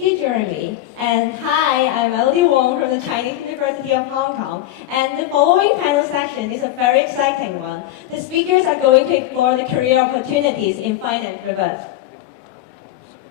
Thank you, Jeremy. And hi, I'm Elodie Wong from the Chinese University of Hong Kong. And the following panel section is a very exciting one. The speakers are going to explore the career opportunities in finance with us.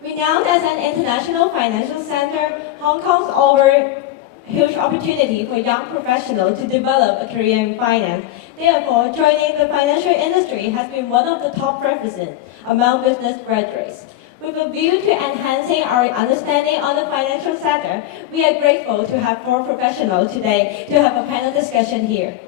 Renowned as an international financial center, Hong Kong's offers huge opportunity for young professionals to develop a career in finance. Therefore, joining the financial industry has been one of the top preferences among business graduates. With a view to enhancing our understanding on the financial sector, we are grateful to have 4 professionals today to have a panel discussion here.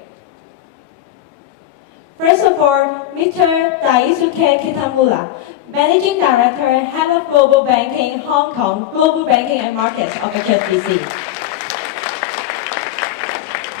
First of all, Mr. Daisuke Kitamura, Managing Director, Head of Global Banking, Hong Kong, Global Banking and Markets of FSDC.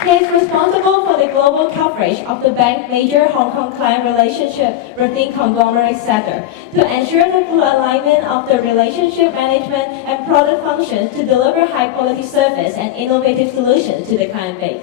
He is responsible for the global coverage of the bank's major Hong Kong client relationship within conglomerate sector to ensure the full alignment of the relationship management and product functions to deliver high-quality service and innovative solutions to the client base.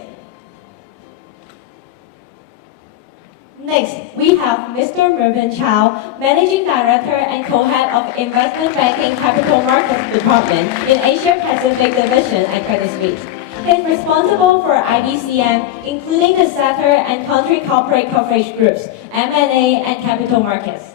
Next, we have Mr. Mervyn Chow, Managing Director and Co-Head of Investment Banking Capital Markets Department in Asia Pacific Division at Credit Suisse. He is responsible for IBCM, including the sector and country corporate coverage groups, M&A, and capital markets.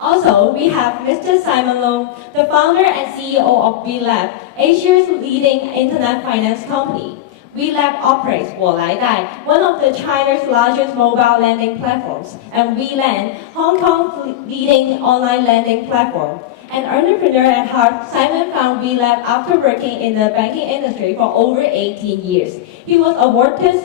Also, we have Mr. Simon Long, the founder and CEO of WeLab, Asia's leading internet finance company. WeLab operates Wolaidai, one of China's largest mobile lending platforms, and WeLend, Hong Kong's leading online lending platform. An entrepreneur at heart, Simon found WeLab after working in the banking industry for over 18 years. He was awarded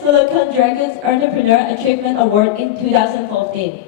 Silicon Dragon's Entrepreneur Achievement Award in 2014.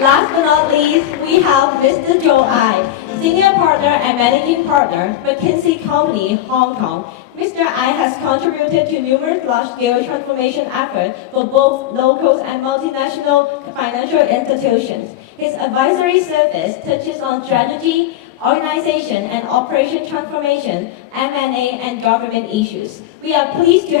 Last but not least, we have Mr. Joe Ai, Senior Partner and Managing Partner, McKinsey Company, Hong Kong. Mr. Ai has contributed to numerous large-scale transformation efforts for both local and multinational financial institutions. His advisory service touches on strategy, organization and operation transformation, M&A, and government issues. We are pleased to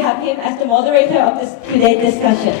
have him as the moderator of today's discussion.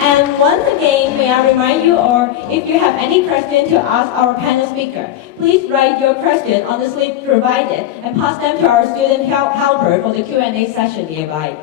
And once again, may I remind you, or if you have any question to ask our panel speaker, please write your question on the slip provided and pass them to our student helper for the Q&A session nearby.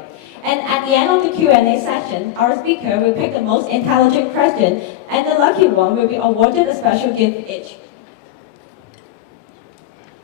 And at the end of the Q&A session, our speaker will pick the most intelligent question, and the lucky one will be awarded a special gift each.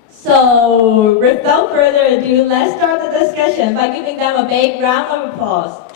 So, without further ado, let's start the discussion by giving them a big round of applause.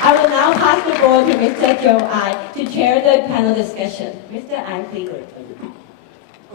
I will now pass the floor to Mr. Joe Ai to chair the panel discussion. Mr. Ai, please. Thank you.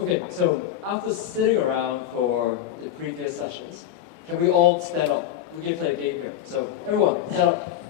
Okay, so after sitting around for the previous sessions, can we all stand up? We can play a game here. So everyone, stand up,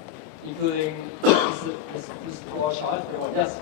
including Mr. Charles, everyone. Yes.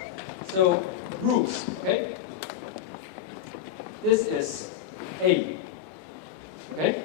So rules, okay? This is A, okay?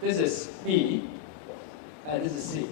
This is B, and this is C.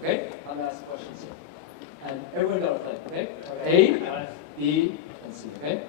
Okay? I'm gonna ask questions here. And everyone got to play, okay? A, B, and C, okay?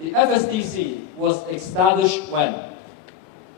The FSDC was established when?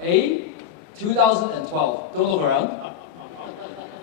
A, 2012. Don't look around.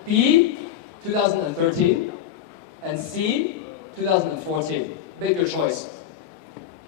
B, 2013. And C, 2014. Make your choice.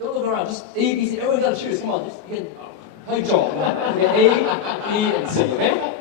Don't look around. Just A, B, C. Everyone got to choose. Come on. Just get a job. Okay? A, B, and C, okay?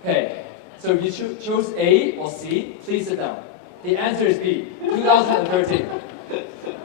Okay. So if you chose A or C, please sit down. The answer is B, 2013.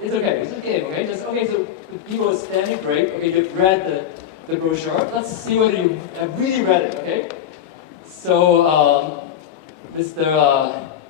It's okay, it's a game, okay? Okay, so the people are standing, great. Okay, you've read the brochure. Let's see whether you have really read it, okay? So, Mr.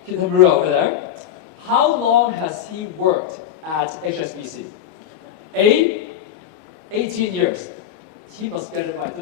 Kitamura over there, how long has he worked at HSBC? A, 18 years. He must get it right.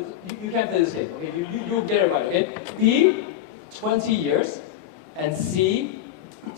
You can't play this game, okay? You'll get it right, okay? B, 20 years, and C,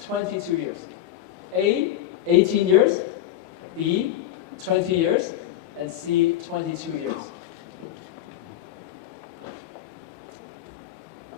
22 years. A, 18 years, B, 20 years, and C, 22 years.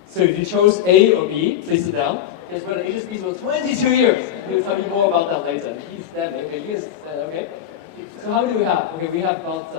So if you chose A or B, please sit down. Guess what? The HSBC was 22 years. He'll tell you more about that later. He's standing. Okay, you can stand, okay? So how many do we have? Okay, we have about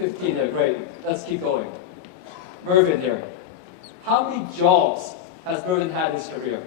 15 there. Great. Let's keep going. Mervyn here. How many jobs has Burden had in his career?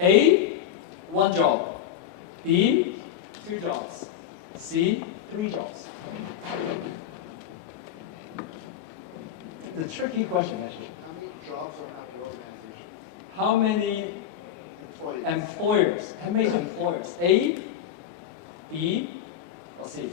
A, 1 job. B, 2 jobs. C, 3 jobs. It's a tricky question, actually. How many jobs are at the organization? How many employers? How many employers? A, B, or C?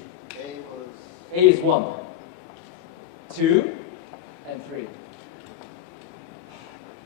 A is 1, 2, and 3.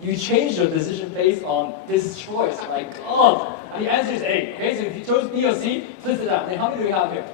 You change your decision based on this choice. My God, the answer is A. Okay, so if you chose B or C, please sit down. Then how many do we have here?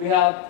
We have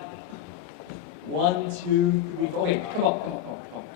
1, 2, 3, 4. Okay, come on.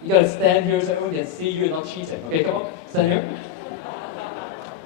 You gotta stand here so everyone can see you're not cheating. Okay, come on, stand here.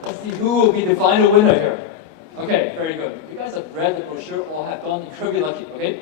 Let's see who will be the final winner here. Okay, very good. You guys have read the brochure or have gone incredibly lucky. Okay.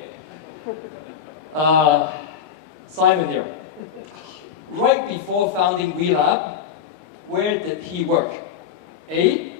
Simon here. Right before founding WeLab, where did he work? A,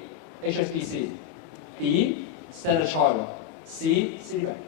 HSBC. B, Standard Chartered. C, Citibank.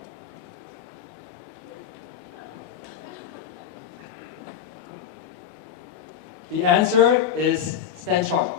The answer is Standard Chartered.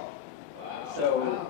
So,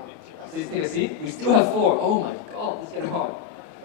please take a seat. We still have 4. Oh my God, this is getting hard.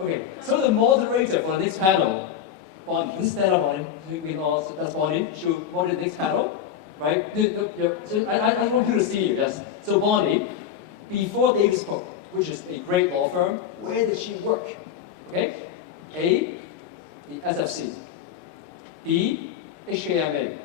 Okay, so the moderator for the next panel, Bonnie, please stand up, Bonnie. We know that's Bonnie. She'll moderate the next panel, right? So I want you to see you, yes. So Bonnie, before David spoke, which is a great law firm, where did she work? Okay? A, the SFC. B, HKMA.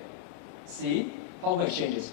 C, Hong Kong Exchanges.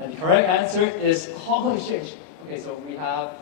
And the correct answer is Hong Kong Exchange. Okay, so we have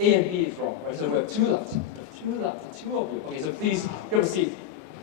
A and B is wrong, right? So we have 2 left. 2 left, 2 of you. Okay, so please grab a seat.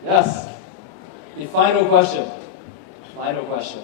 Yes. The final question. Final question.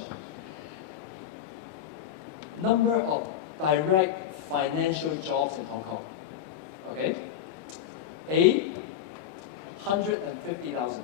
Number of direct financial jobs in Hong Kong. Okay? A, 150,000.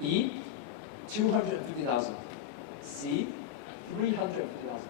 B, 250,000. C, 350,000.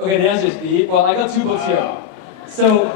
Okay, the answer is B. Well, I got 2 books here. So,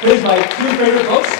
here's my 2 favorite books.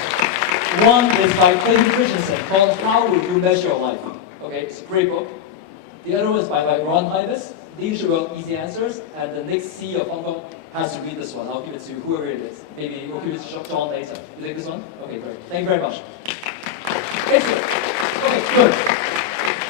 One is by Clayton Christensen called How Would You Measure Your Life? Okay, it's a great book. The other one is by Ron Hyvis, Leadership World Easy Answers, and the next CEO of Hong Kong has to read this one. I'll give it to whoever it is. Maybe we'll give it to John later. You take this one? Okay, great. Thank you very much. Excellent. Okay, good.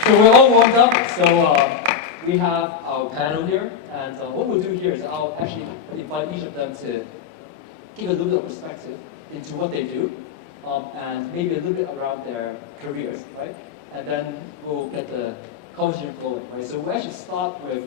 So we're all warmed up. So we have our panel here, and what we'll do here is I'll actually invite each of them to give a little bit of perspective into what they do, and maybe a little bit around their careers, right? And then we'll get the conversation flowing, right? So we'll actually start with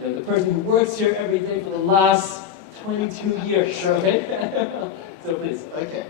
the person who works here every day for the last 22 years. Sure. Okay? So please. Okay.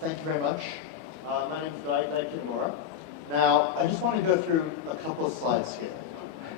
Thank you very much. My name is Dai Kimura. Now, I just want to go through a couple of slides here.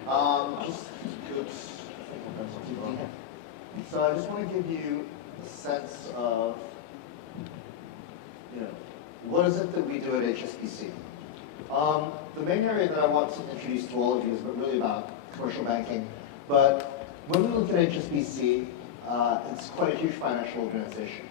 So I just want to give you a sense of, what is it that we do at HSBC? The main area that I want to introduce to all of you is really about commercial banking. But when we look at HSBC, it's quite a huge financial organization.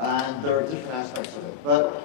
And there are different aspects of it. But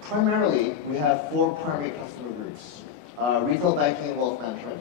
primarily, we have 4 primary customer groups. Retail banking and wealth management.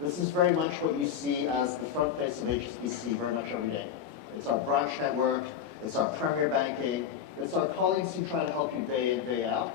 This is very much what you see as the front face of HSBC very much every day. It's our branch network, it's our premier banking, it's our colleagues who try to help you day in, day out.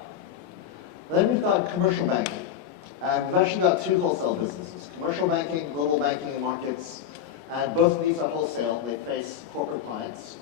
Then we've got commercial banking. And we've actually got 2 wholesale businesses. Commercial banking, global banking and markets. And both of these are wholesale. They face corporate clients.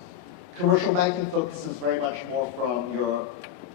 Commercial banking focuses very much more from your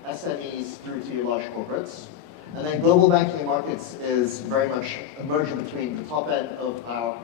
SMEs through to your large corporates. And then global banking and markets is very much a merger between the top end of our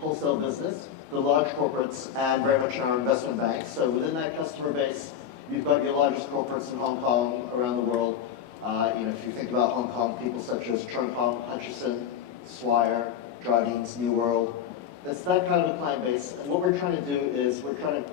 wholesale business, the large corporates, and very much our investment banks. So within that customer base, you've got your largest corporates in Hong Kong, around the world. If you think about Hong Kong, people such as Chung Hong, Hutchison, Swire, Jardines, New World. It's that kind of a client base. And what we're trying to do is we're trying to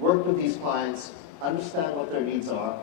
work with these clients, understand what their needs are,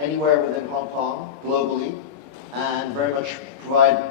anywhere within Hong Kong, globally, and very much provide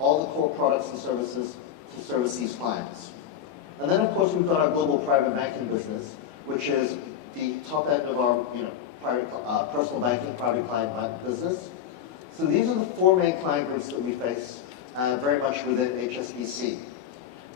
all the core products and services to service these clients. And then, of course, we've got our global private banking business, which is the top end of our personal banking, private client business. So these are the four main client groups that we face very much within HSBC.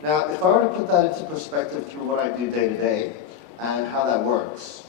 Now, if I were to put that into perspective through what I do day to day and how that works,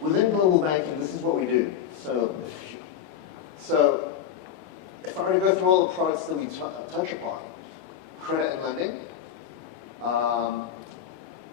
within global banking, this is what we do. So if I were to go through all the products that we touch upon, credit and lending,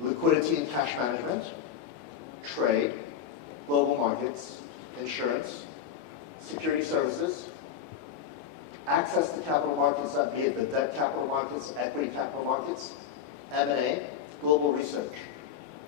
liquidity and cash management, trade, global markets, insurance, security services, access to capital markets, be it the debt capital markets, equity capital markets, M&A, global research.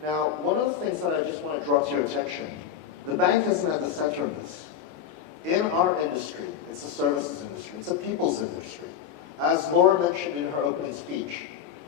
Now, one of the things that I just want to draw to your attention, the bank isn't at the center of this. In our industry, it's a services industry, it's a people's industry. As Laura mentioned in her opening speech,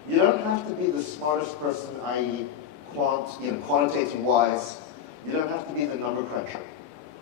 you don't have to be the smartest person, i.e. quantitative wise. You don't have to be the number cruncher.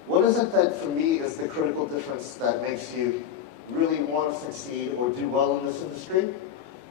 What is it that, for me, is the critical difference that makes you really want to succeed or do well in this industry?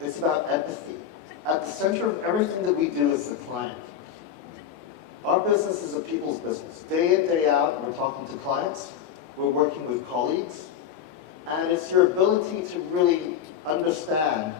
It's about empathy. At the center of everything that we do is the client. Our business is a people's business. Day in, day out, we're talking to clients, we're working with colleagues, and it's your ability to really understand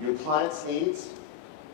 your clients' needs,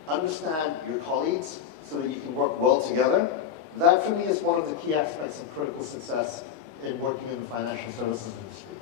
understand your colleagues, so that you can work well together. That, for me, is one of the key aspects of critical success in working in the financial services industry.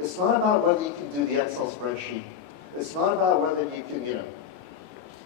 It's not about whether you can do the Excel spreadsheet. It's not about whether you can,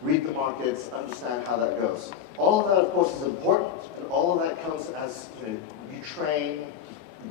read the markets, understand how that goes. All of that, of course, is important, and all of that comes as you train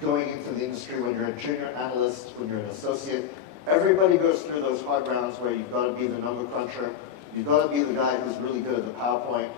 going into the industry when you're a junior analyst, when you're an associate. Everybody goes through those hard rounds where you've got to be the number cruncher, you've got to be the guy who's really good at the PowerPoint.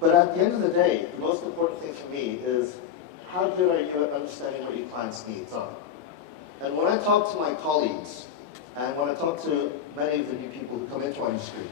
But at the end of the day, the most important thing for me is how good are you at understanding what your clients' needs are? And when I talk to my colleagues, and when I talk to many of the new people who come into our industry,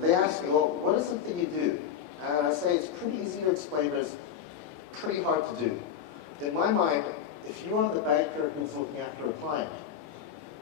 they ask me, well, what is it that you do? And I say, it's pretty easy to explain, but it's pretty hard to do. In my mind, if you are the banker who's looking after a client,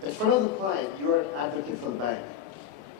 in front of the client, you're an advocate for the bank.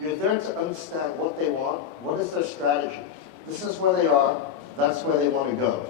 You're there to understand what they want, what is their strategy. This is where they are, that's where they want to go.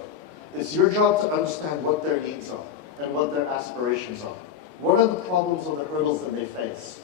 It's your job to understand what their needs are and what their aspirations are. What are the problems or the hurdles that they face?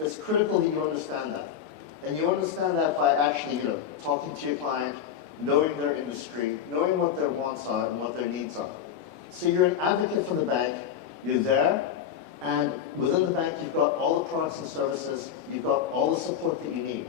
It's critical that you understand that. And you understand that by actually, talking to your client, knowing their industry, knowing what their wants are and what their needs are. So you're an advocate for the bank, you're there, and within the bank you've got all the products and services, you've got all the support that you need.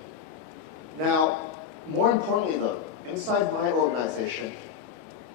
Now, more importantly though, inside my organization,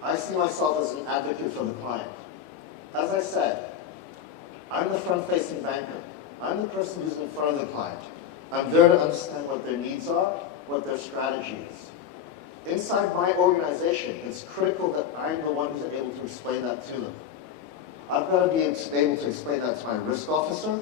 I see myself as an advocate for the client. As I said, I'm the front-facing banker. I'm the person who's in front of the client. I'm there to understand what their needs are, what their strategy is. Inside my organization, it's critical that I'm the one who's able to explain that to them. I've got to be able to explain that to my risk officer,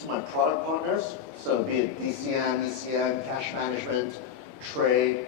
to my product partners, so be it DCM, ECM, cash management, trade.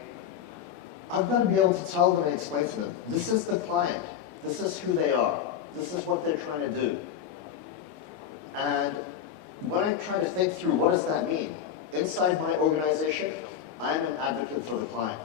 I've got to be able to tell them and explain to them, this is the client, this is who they are, this is what they're trying to do. And when I try to think through what does that mean, inside my organization, I'm an advocate for the client.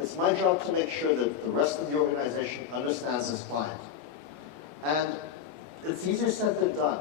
It's my job to make sure that the rest of the organization understands this client. And it's easier said than done.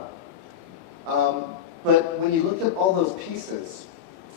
But when you look at all those pieces,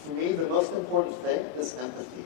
for me, the most important thing is empathy.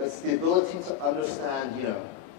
It's the ability to understand,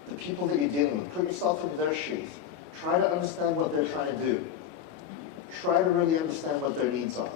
the people that you're dealing with. Put yourself in their shoes. Try to understand what they're trying to do. Try to really understand what their needs are.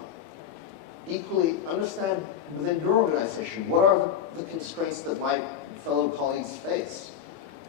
Equally, understand within your organization, what are the constraints that my fellow colleagues face?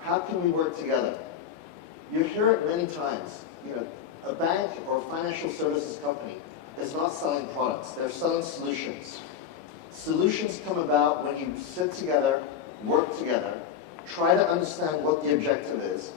How can we work together? You hear it many times. A bank or a financial services company is not selling products. They're selling solutions. Solutions come about when you sit together, work together, try to understand what the objective is,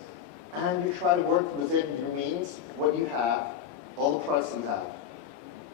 and you try to work within your means, what you have, all the products you have.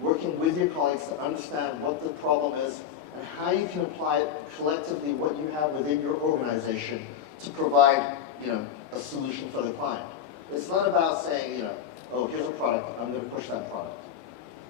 Working with your colleagues to understand what the problem is and how you can apply collectively what you have within your organization to provide, a solution for the client. It's not about saying, oh, here's a product, I'm going to push that product.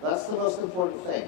That's the most important thing.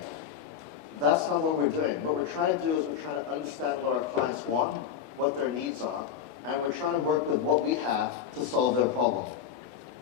That's not what we're doing. What we're trying to do is we're trying to understand what our clients want, what their needs are, and we're trying to work with what we have to solve their problem.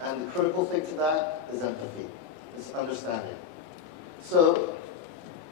And the critical thing to that is empathy, is understanding. So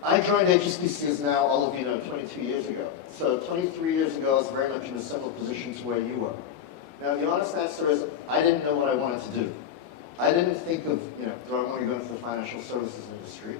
I joined HSBC, as now all of you know, 22 years ago. So 23 years ago, I was very much in a similar position to where you were. Now, the honest answer is I didn't know what I wanted to do. I didn't think of, do I want to go into the financial services industry?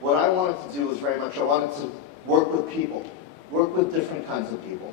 What I wanted to do was very much, I wanted to work with people, work with different kinds of people.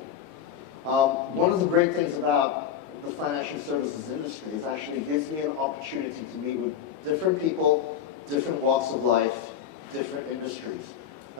One of the great things about the financial services industry is actually it gives me an opportunity to meet with different people, different walks of life, different industries.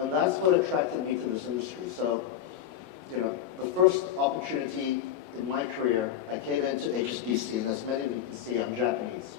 And that's what attracted me to this industry. So, the first opportunity in my career, I came into HSBC, and as many of you can see, I'm Japanese.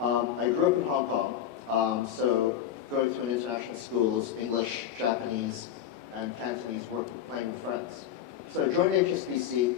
I grew up in Hong Kong, so going to an international schools, English, Japanese, and Cantonese, playing with friends. So I joined HSBC,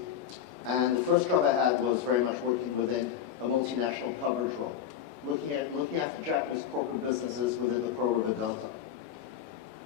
and the first job I had was very much working within a multinational coverage role, looking after Japanese corporate businesses within the Pearl River Delta.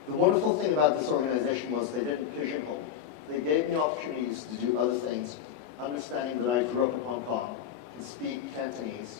The wonderful thing about this organization was they didn't pigeonhole me. They gave me opportunities to do other things, understanding that I grew up in Hong Kong, can speak Cantonese.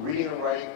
Reading and writing,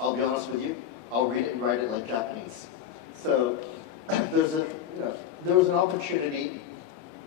I'll be honest with you, I'll read it and write it like Japanese. So there was an opportunity.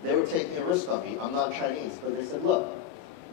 They were taking a risk on me. I'm not Chinese, but they said, look,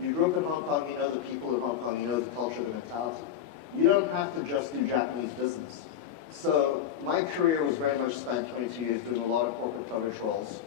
you grew up in Hong Kong, you know the people in Hong Kong, you know the culture, the mentality. You don't have to just do Japanese business. So my career was very much spent 22 years doing a lot of corporate coverage roles,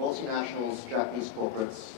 multinationals, Japanese corporates,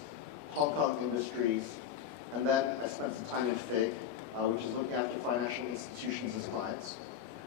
Hong Kong industries, and then I spent some time in FIG, which is looking after financial institutions as clients,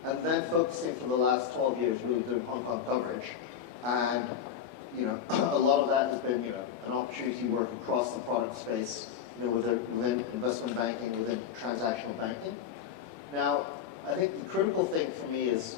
and then focusing for the last 12 years really doing Hong Kong coverage. And a lot of that has been an opportunity to work across the product space, within investment banking, within transactional banking. Now, I think the critical thing for me is,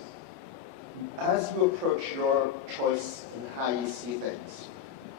as you approach your choice in how you see things,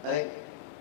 I think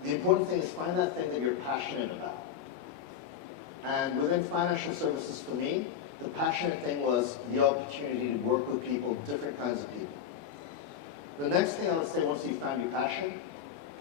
the important thing is find that thing that you're passionate about. And within financial services for me, the passionate thing was the opportunity to work with people, different kinds of people. The next thing I would say, once you've found your passion,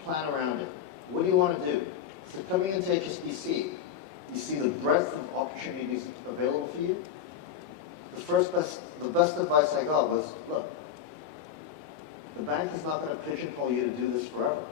plan around it. What do you want to do? So coming into HSBC, you see the breadth of opportunities available for you. The best advice I got was, look, the bank is not going to pigeonhole you to do this forever.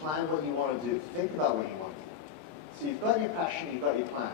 Plan what you want to do. Think about what you want to do. So you've got your passion, you've got your plan.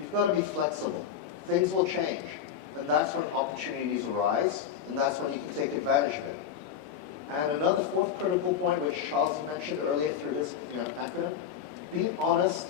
You've got to be flexible. Things will change. And that's when opportunities arise, and that's when you can take advantage of it. And another fourth critical point, which Charles mentioned earlier through his acronym, be honest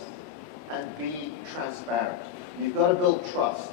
and be transparent. You've got to build trust.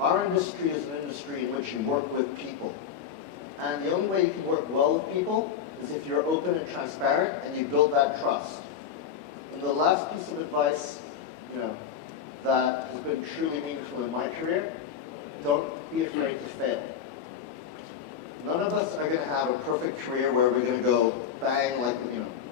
Our industry is an industry in which you work with people. And the only way you can work well with people is if you're open and transparent and you build that trust. And the last piece of advice, that has been truly meaningful in my career, don't be afraid to fail. None of us are going to have a perfect career where we're going to go bang like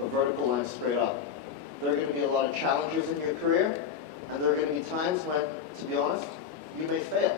a vertical line straight up. There are going to be a lot of challenges in your career, and there are going to be times when, to be honest, you may fail.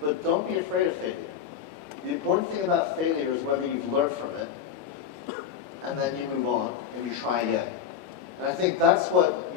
But don't be afraid of failure. The important thing about failure is whether you've learned from it, and then you move on and you try again. And I think that's what,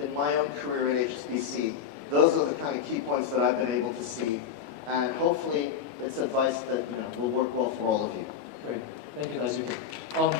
in my own career at HSBC, those are the kind of key points that I've been able to see. And hopefully, it's advice that will work well for all of you. Great. Thank you, Daisuke.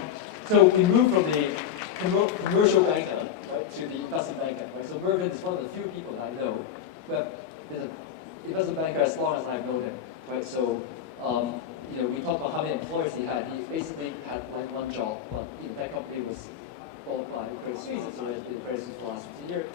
So we move from the commercial banker, right, to the investment banker. Right? So Mervyn is one of the few people that I know who have been an investment banker as long as I've known him. Right? So we talked about how many employees he had. He basically had like one job, but that company was bought by Credit Suisse, so it's been Credit Suisse for the last 15 years,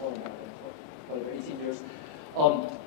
well, whatever, 18 years.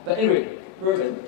But anyway, Mervyn,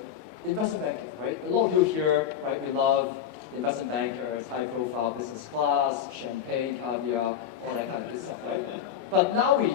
investment banking, right? A lot of you here, right, we love investment bankers, high profile, business class, champagne, caviar, all that kind of good stuff, right? But now we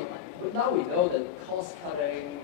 know that cost cutting,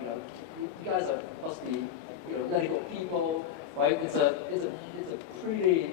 you guys must be, letting go people, right? It's a pretty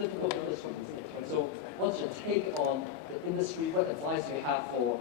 difficult industry these days, right? So what's your take on the industry? What advice do you have for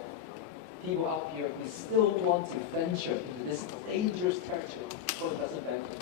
people out here who still want to venture into this dangerous territory for investment banking?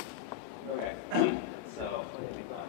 Okay, so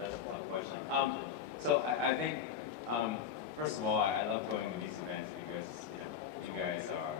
that's a fun question. So I think, first of all, I love going to these events because you guys are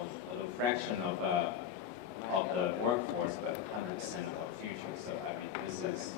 a little fraction of the workforce, but 100% of our future. So I mean, this is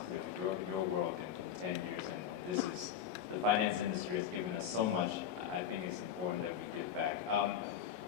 your world in 10 years, and this is the finance industry has given us so much. I think it's important that we give back.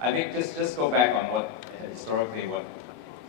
I think just go back on what historically what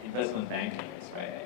investment banking is, right?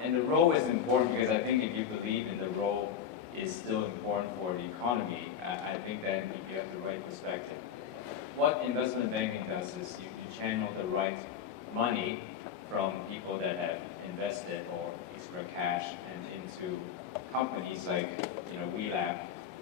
And the role is important because I think if you believe in the role is still important for the economy, I think that if you have the right perspective. What investment banking does is you channel the right money from people that have invested or extra cash and into companies like WeLab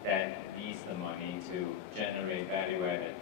that needs the money to generate value-added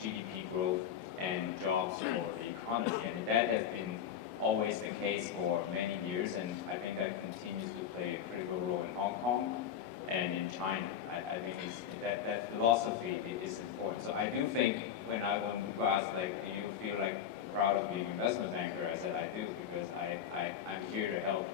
GDP growth and jobs for the economy. And that has been always the case for many years, and I think that continues to play a critical role in Hong Kong and in China. I think that philosophy is important. So I do think when people ask, like, do you feel like proud of being an investment banker? I said I do, because I'm here to help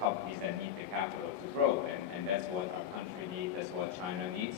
companies that need the capital to grow, and that's what our country needs, that's what China needs.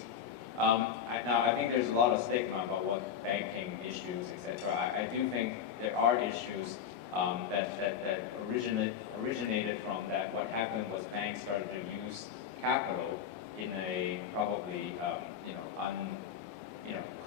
Now, I think there's a lot of stigma about what banking issues, etc. I do think there are issues that originated from that. What happened was banks started to use capital in a probably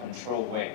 controlled way,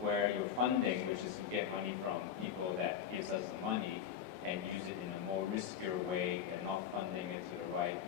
where your funding, which is you get money from people that gives us the money, and use it in a more riskier way and not funding it to the right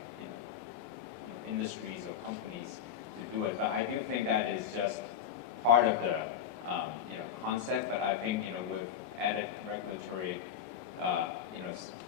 industries or companies to do it. But I do think that is just part of the concept. But I think with added regulatory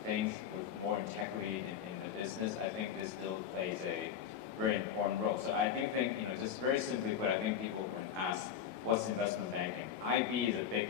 things, with more integrity in the business, I think this still plays a very important role. So I do think just very simply put, I think people can ask, what's investment banking? IB is a big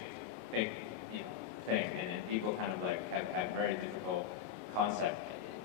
thing, and people kind of like have very difficult concept.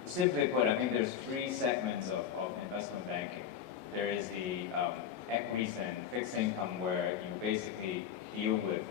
Simply put, I think there's three segments of investment banking. There is the equities and fixed income, where you basically deal with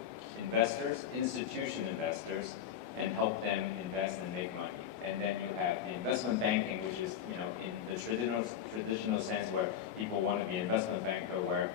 investors, institution investors, and help them invest and make money. And then you have the investment banking, which is in the traditional sense, where people want to be investment banker, where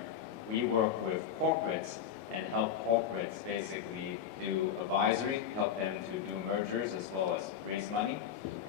we work with corporates and help corporates basically do advisory, help them to do mergers as well as raise money.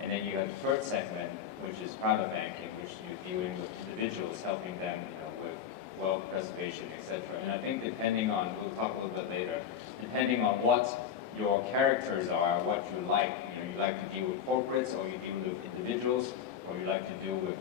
And then you have the third segment, which is private banking, which you're dealing with individuals, helping them with wealth preservation, etc. And I think depending on, we'll talk a little bit later, depending on what your characters are, what you like to deal with corporates, or you deal with individuals, or you like to deal with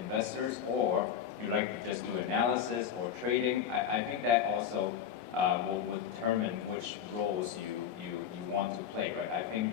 investors, or you like to just do analysis or trading. I think that also will determine which roles you want to play, right? I think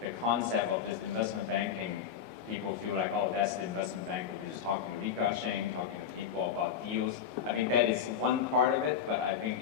the concept of this investment banking, people feel like, oh, that's the investment banker, we're just talking to Li Ka-shing, talking to people about deals. I think that is one part of it, but I think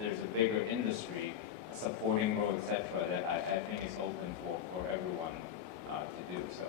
there's a bigger industry, supporting role, etc., that I think is open for everyone to do. So.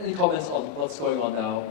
Any comments on what's going on now?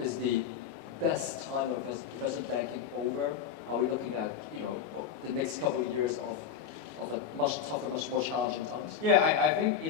Is the best time of investment banking over? Are we looking at the next couple of years of a much tougher, much more challenging times? Yeah, I think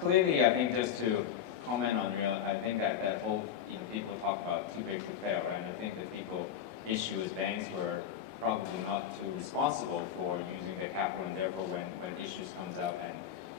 clearly, I think just to comment on I think that whole people talk about too big to fail, right? And I think the people issue is banks were probably not too responsible for using their capital, and therefore when issues comes out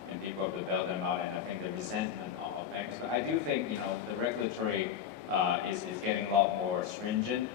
and people have to bail them out, and I think the resentment of banks. But I do think the regulatory is getting a lot more stringent,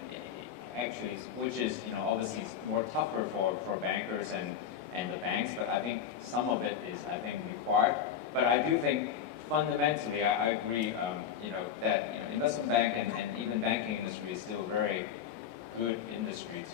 actually, which is obviously more tougher for bankers and the banks. But I think some of it is required. But I do think fundamentally I agree that investment bank and even banking industry is still a very good industry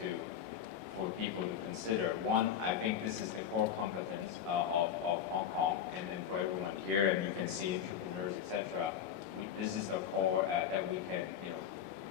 for people to consider. One, I think this is the core competence of Hong Kong, and then for everyone here, and you can see entrepreneurs, etc. This is the core that we can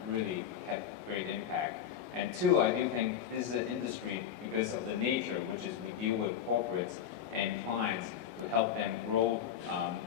really have great impact. And two, I do think this is an industry, because of the nature, which is we deal with corporates and clients to help them grow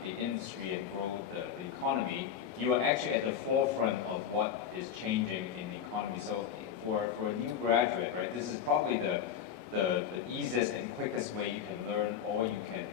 the industry and grow the economy. You are actually at the forefront of what is changing in the economy. So for a new graduate, right, this is probably the easiest and quickest way you can learn all you can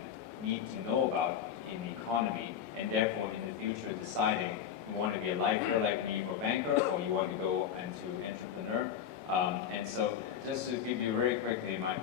need to know about in the economy, and therefore in the future deciding you want to be a lifer like me or banker, or you want to go into entrepreneur. And so just to give you very quickly, my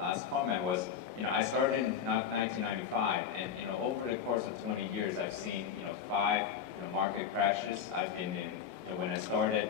last comment was, I started in 1995, and over the course of 20 years, I've seen 5 market crashes. I've been in, when I started,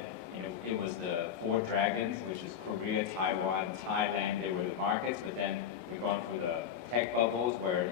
it was the 4 dragons, which is Korea, Taiwan, Thailand. They were the markets, but then we've gone through the tech bubbles where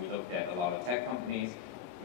we looked at a lot of tech companies.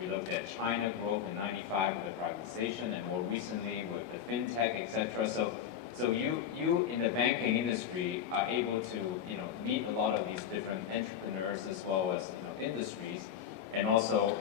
We looked at China growth in '95 with the privatization, and more recently with the fintech, etc. So you in the banking industry are able to meet a lot of these different entrepreneurs as well as industries, and also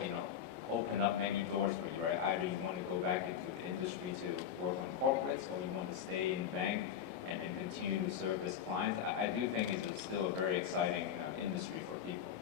open up many doors for you, right? Either you want to go back into the industry to work on corporates, or you want to stay in bank and continue to service clients. I do think it's still a very exciting industry for people.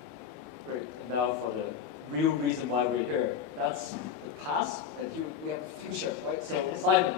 Great. And now for the real reason why we're here. That's the past, and we have the future, right? So Simon,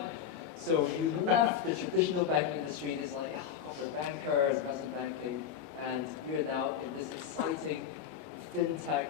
so you left the traditional banking industry, this like corporate bankers, investment banking, and you're now in this exciting fintech,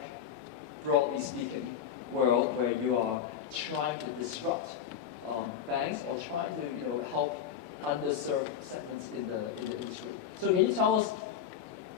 broadly speaking, world where you are trying to disrupt banks or trying to help underserved segments in the industry. So can you tell us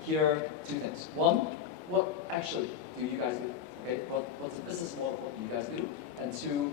here 2 things? One, what actually do you guys do? Okay, what's the business model? What do you guys do? And 2,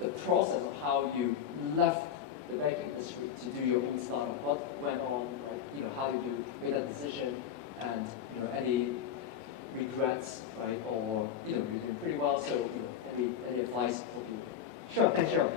the process of how you left the banking industry to do your own startup. What went on? Right? How did you make that decision? And any regrets, right? Or you're doing pretty well. So any advice for people? Sure, thanks, sure.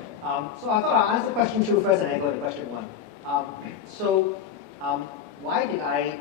So I thought I'll answer question 2 first, and then go to question 1. Why did I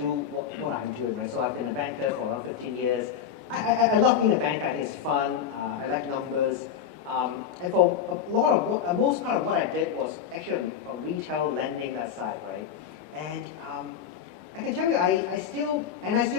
do what I'm doing, right? So I've been a banker for around 15 years. I love being a banker. I think it's fun. I like numbers. And for most part of what I did was actually on retail lending that side, right? And I can tell you, I still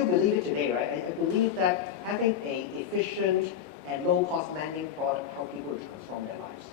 believe it today, right? I believe that having an efficient and low-cost lending product help people to transform their lives,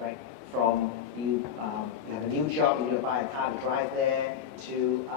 right? From you have a new job, you need to buy a car to drive there, to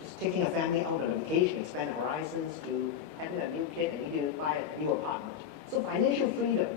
just taking a family out on a vacation, expand horizons, to having a new kid and you need to buy a new apartment. So financial freedom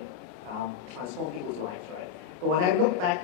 transform people's lives, right? But when I look back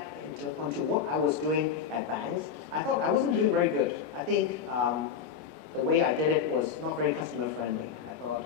onto what I was doing at banks, I thought I wasn't doing very good. I think the way I did it was not very customer friendly. I thought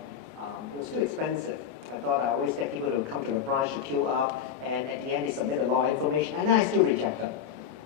it was too expensive. I thought I always get people to come to the branch to queue up, and at the end they submit a lot of information, and I still reject them.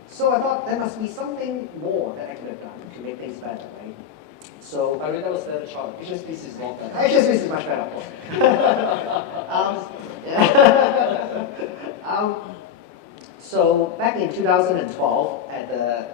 So I thought there must be something more that I could have done to make things better, right? So I mean, that was the chart. HSBC is not better. HSBC is much better, of course. So back in 2012,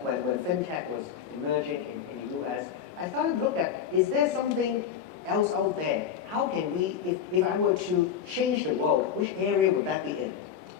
when fintech was emerging in the US, I started to look at, is there something else out there? How can we, if I were to change the world, which area would that be in?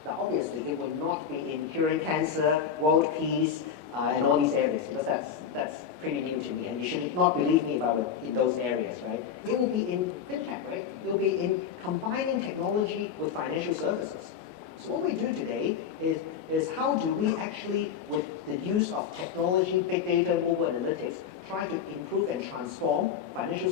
Now obviously it would not be in curing cancer, world peace, and all these areas, because that's pretty new to me, and you should not believe me if I were in those areas, right? It will be in fintech, right? It will be in combining technology with financial services. So what we do today is how do we actually, with the use of technology, big data, mobile analytics, try to improve and transform financial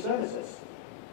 services.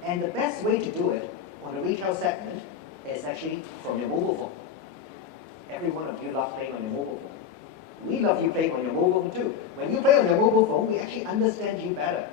And the best way to do it on a retail segment is actually from your mobile phone. Every one of you love playing on your mobile phone. We love you playing on your mobile phone too. When you play on your mobile phone, we actually understand you better.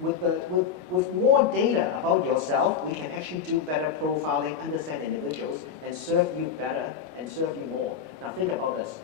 With more data about yourself, we can actually do better profiling, understand individuals, and serve you better and serve you more. Now think about this.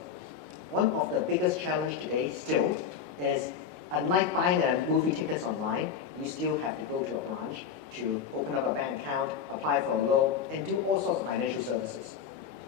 One of the biggest challenges today still is, unlike buying movie tickets online, you still have to go to a branch to open up a bank account, apply for a loan, and do all sorts of financial services.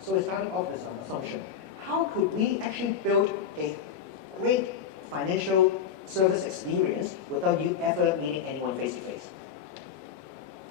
So we started off with this assumption. How could we actually build a great financial service experience without you ever meeting anyone face to face?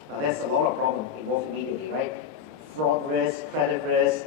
Now there's a lot of problems involved immediately, right? Fraud risk, credit risk,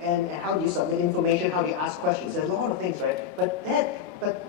and how do you submit information, how do you ask questions? There's a lot of things, right? But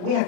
we've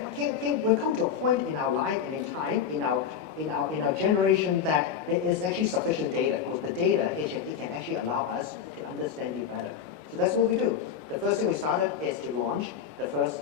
come to a point in our life and in time, in our generation, that there is actually sufficient data. With the data, it can actually allow us to understand you better. So that's what we do. The first thing we started is to launch the first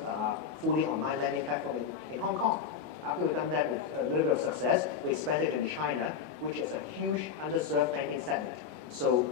fully online lending platform in Hong Kong. After we've done that with a little bit of success, we expanded into China, which is a huge underserved banking segment. So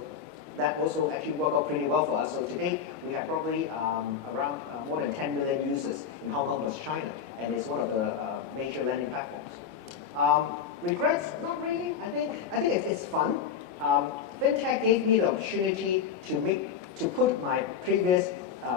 that also actually worked out pretty well for us. So today, we have probably around more than 10 million users in Hong Kong plus China, and it's one of the major lending platforms. Regrets? Not really. I think it's fun. FinTech gave me the opportunity to put my previous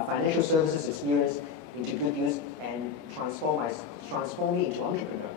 financial services experience into good use and transform me into entrepreneur.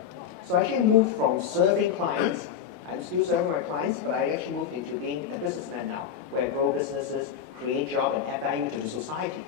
So I actually moved from serving clients. I'm still serving my clients, but I actually moved into being a businessman now, where I grow businesses, create jobs, and add value to the society.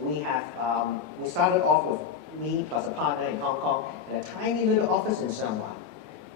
We started off with me plus a partner in Hong Kong and a tiny little office in Shanghai.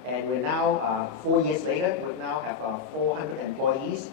And we're now, 4 years later, we now have 400 employees.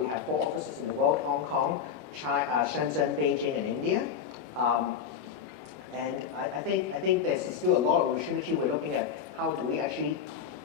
We have 4 offices in the world: Hong Kong, China, Shenzhen, Beijing, and India. And I think there's still a lot of opportunity. We're looking at how do we actually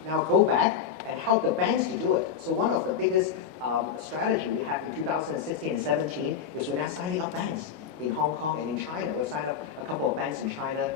now go back and help the banks to do it. So one of the biggest strategy we have in 2016 and 17 is we're now signing up banks in Hong Kong and in China. We've signed up a couple of banks in China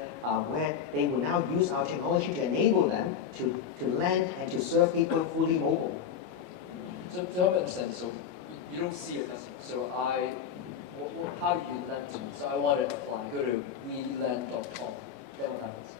where they will now use our technology to enable them to lend and to serve people fully mobile. So to help me understand, so you don't see a customer. So how do you lend to me? So I want to apply. Go to welend.com. Then what happens?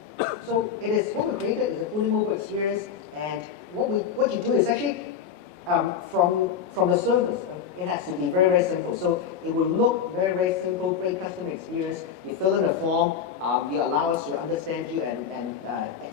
So it is what we created is a fully mobile experience, and what you do is actually from the service. It has to be very, very simple. So it will look very, very simple, great customer experience. You fill in a form, you allow us to understand you and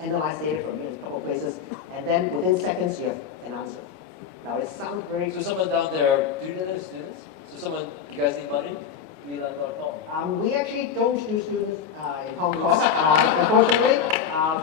analyze data from you in a couple of places, and then within seconds you have an answer. Now it sounds very... So someone down there, do you know students? So you guys need money? We actually don't do students in Hong Kong, unfortunately,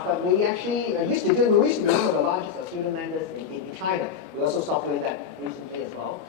but we actually used to be one of the largest student lenders in China. We also stopped doing that recently as well.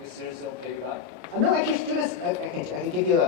Your students don't pay you back? No, actually students, I can give you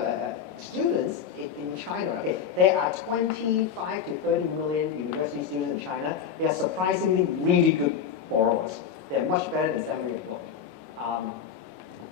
students in China. Okay, there are 25 to 30 million university students in China. They are surprisingly really good borrowers. They're much better than 7 years ago.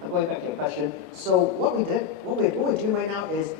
I'm going back to your question. So what we're doing right now is,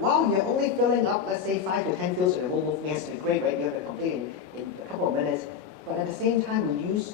while you're only filling up, let's say 5 to 10 fields in a mobile, it has to be great, right? You have to complete in a couple of minutes. But at the same time, we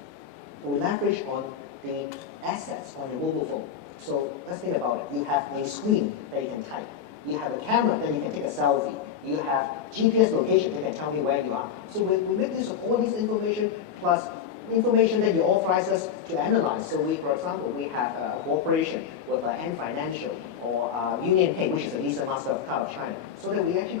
leverage on the assets on your mobile phone. So let's think about it. You have a screen that you can type. You have a camera that you can take a selfie. You have GPS location that can tell me where you are. So we make use of all this information plus information that you authorize us to analyze. So for example, we have a cooperation with Ant Financial or Union Pay, which is a Visa MasterCard of China, so that we actually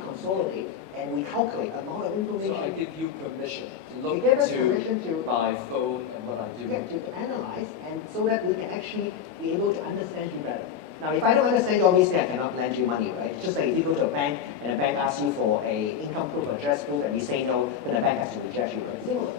consolidate and we calculate a lot of information. So I give you permission to look into my phone and what I do. Yeah, to analyze, and so that we can actually be able to understand you better. Now, if I don't understand you, obviously I cannot lend you money, right? Just like if you go to a bank and the bank asks you for a income proof, address proof, and you say no, then the bank has to reject you, right? Similar.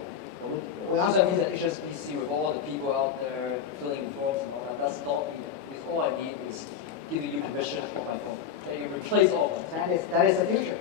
So that means that HSBC, with all the people out there filling forms and all that, that's not me. Because all I need is giving you permission on my phone. And you replace all of that. That is the future.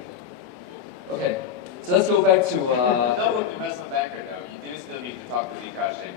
Okay, so let's go back to... Not with investment banker though. You do still need to talk to Zcash and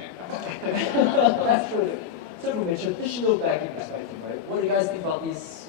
That's true. So from a traditional banking perspective, right? What do you guys think about these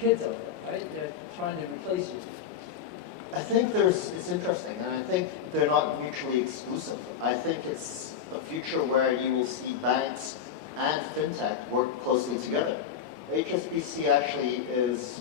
kids out there, right? They're trying to replace you. I think it's interesting, and I think they're not mutually exclusive. I think it's a future where you will see banks and fintech work closely together. HSBC actually is,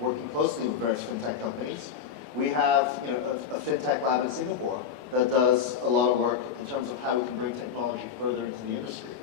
working closely with various fintech companies. We have, a fintech lab in Singapore that does a lot of work in terms of how we can bring technology further into the industry.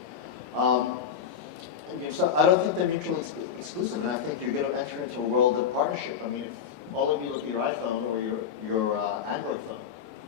So I don't think they're mutually exclusive, and I think you're going to enter into a world of partnership. I mean, if all of you look at your iPhone or your Android phone,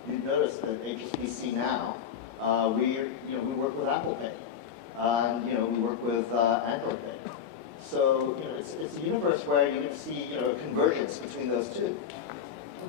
you'd notice that HSBC now, we work with Apple Pay, and we work with Android Pay. So it's a universe where you're going to see a convergence between those two.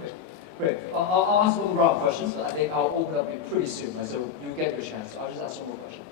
Okay, great. I'll ask one round of questions, but I think I'll open up it pretty soon, right? So you get your chance. I'll just ask one more question.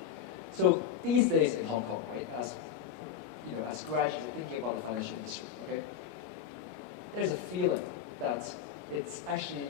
So these days in Hong Kong, right, as graduates thinking about the financial industry, okay, there's a feeling that it's actually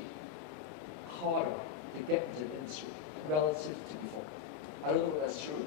harder to get into the industry relative to before. I don't know if that's true,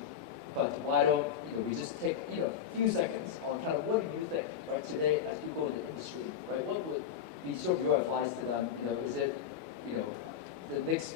but why don't we just take a few seconds on kind of what do you think, right, today as you go into the industry, right? What would be sort of your advice to them? Is it the next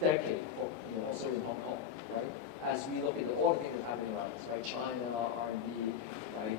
decade, or also in Hong Kong, right? as we look into all the things that are happening around us, right? China, R&D, right?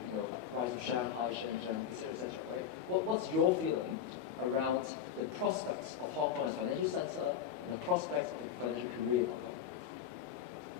Rise of Shanghai, Shenzhen, et cetera, right? What's your feeling around the prospects of Hong Kong as a financial center and the prospects of the financial career in Hong Kong?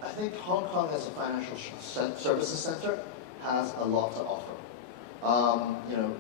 I think Hong Kong as a financial services center has a lot to offer.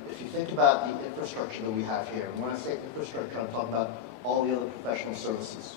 If you think about the infrastructure that we have here, and when I say infrastructure, I'm talking about all the other professional services.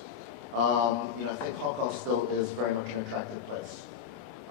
I think Hong Kong still is very much an attractive place.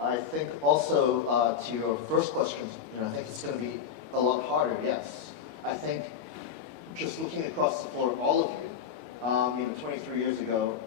I think also to your first question, I think it's going to be a lot harder, yes. I think just looking across the floor, all of you, 23 years ago,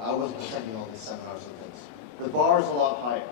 I wasn't attending all these seminars and things. The bar is a lot higher.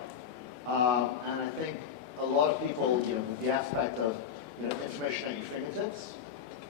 And I think a lot of people, with the aspect of information at your fingertips,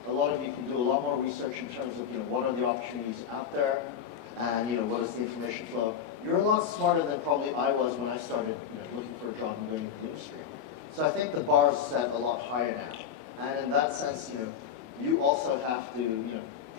a lot of you can do a lot more research in terms of what are the opportunities out there, and what is the information flow. You're a lot smarter than probably I was when I started looking for a job and going into the industry. So I think the bar is set a lot higher now. And in that sense, you also have to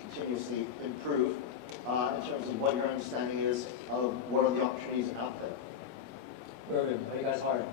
continuously improve in terms of what your understanding is of what are the opportunities out there. Irvin, are you guys hiring?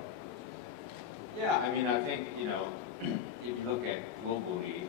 Yeah, I mean, I think, if you look at globally,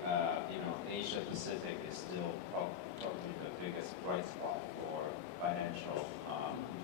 Asia Pacific is still probably the biggest bright spot for financial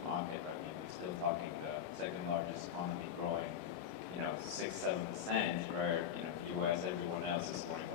market. I mean, we're still talking the second largest economy growing, 6-7%, where, US, everyone else is growing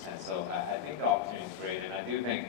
1-2%. So I think the opportunity is great, and I do think,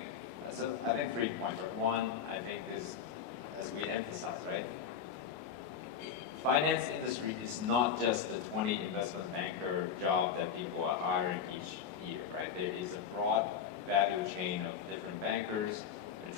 so I think 3 points. One, I think is, as we emphasize, right? Finance industry is not just the 20 investment banker job that people are hiring each year, right? There is a broad value chain of different bankers,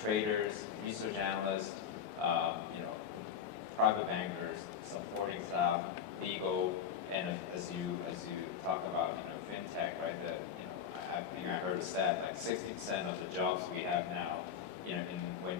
traders, research analysts, private bankers, supporting staff, legal, and as you talk about, fintech, right? I think I heard a stat like 60% of the jobs we have now, when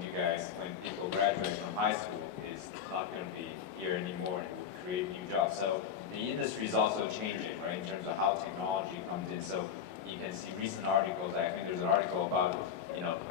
people graduate from high school, is not going to be here anymore, and it will create new jobs. So the industry is also changing, right, in terms of how technology comes in. So you can see recent articles. I think there's an article about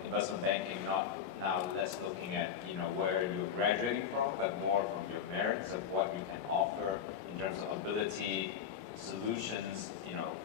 investment banking not now less looking at where you're graduating from, but more from your merits of what you can offer in terms of ability, solutions,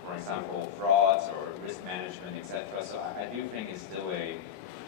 for example, frauds or risk management, etc. So I do think it's still a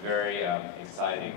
very exciting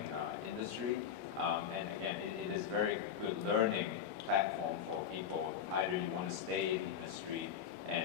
industry. And again, it is very good learning platform for people. Either you want to stay in the industry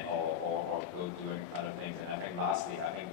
or go doing other things. And I think lastly, I think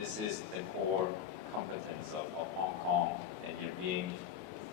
this is the core competence of Hong Kong, and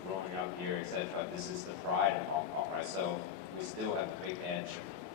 growing up here, etc. This is the pride of Hong Kong, right? So we still have a big edge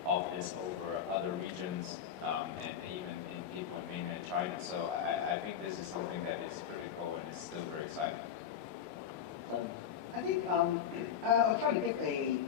of this over other regions, and even in people in mainland China. So I think this is something that is critical and is still very exciting. I think I'll try to give a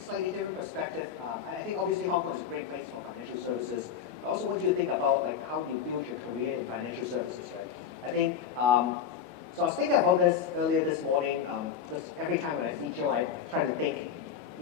slightly different perspective. I think obviously Hong Kong is a great place for financial services. I also want you to think about how you build your career in financial services, right? I think, so I was thinking about this earlier this morning. Just every time when I see Joe, I try to think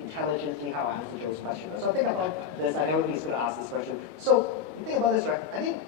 intelligently how I answer Joe's question. So I think about this. I know he's going to ask this question. So you think about this, right? I think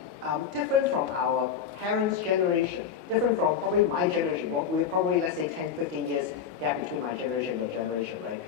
different from our parents' generation, different from probably my generation, we're probably, let's say, 10, 15 years gap between my generation and your generation, right?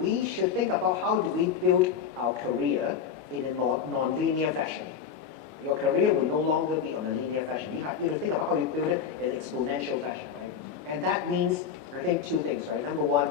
We should think about how do we build our career in a non-linear fashion. Your career will no longer be on a linear fashion. You have to think about how you build it in an exponential fashion, right? And that means, I think, two things, right? Number one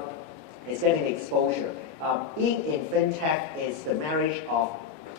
is getting exposure. Being in fintech is the marriage of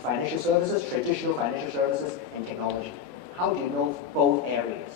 financial services, traditional financial services, and technology. How do you know both areas?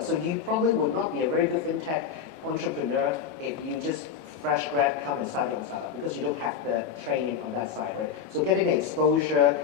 So you probably would not be a very good fintech entrepreneur if you just fresh grad come and start your startup, because you don't have the training on that side, right? So getting exposure,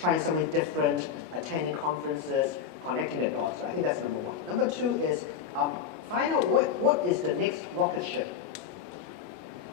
trying something different, attending conferences, connecting the dots. I think that's number one. Number two is find out what is the next rocket ship.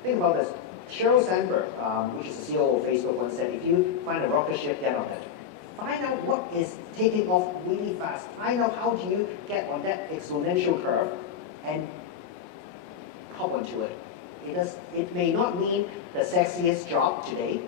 Think about this. Sheryl Sandberg, which is the CEO of Facebook, once said, if you find a rocket ship, get on it. Find out what is taking off really fast. Find out how do you get on that exponential curve and hop onto it. It may not mean the sexiest job today,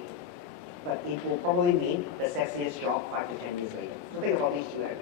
but it will probably mean the sexiest job 5 to 10 years later. So think about these two areas.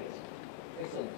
Excellent.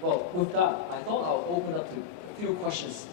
Well, with that, I thought I'll open up to a few questions,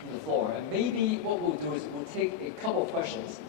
to the floor, and maybe what we'll do is we'll take a couple of questions,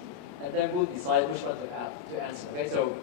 and then we'll decide which one to answer. Okay, so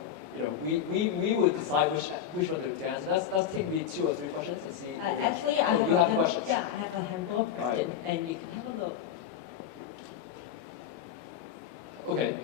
we will decide which one to answer. Let's take maybe 2 or 3 questions and see. Actually, I you have questions. Yeah, I have a handful of questions, and you can have a look. Okay,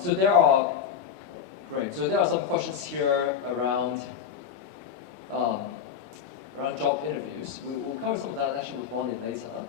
so there are some questions here around job interviews. We'll cover some of that actually with Bonnie later.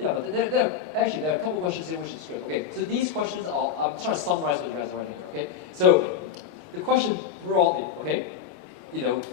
Yeah, but there are a couple of questions here which is good. Okay, so these questions I'm trying to summarize what you guys are writing here. Okay, so the question broadly, okay,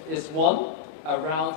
is all around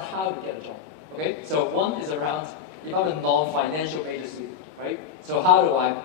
how to get a job. Okay, so one is around if I'm a non-financial major student, right? So how do I,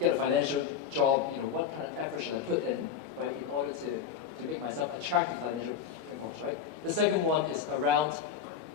get a financial job? What kind of effort should I put in, right, in order to make myself attractive to financial incomes, right? The second one is around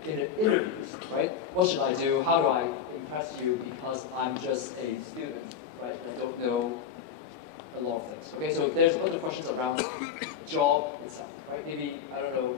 interviews, right? What should I do? How do I impress you because I'm just a student, right? I don't know a lot of things. Okay, so there's a bunch of questions around job itself, right? Maybe, I don't know,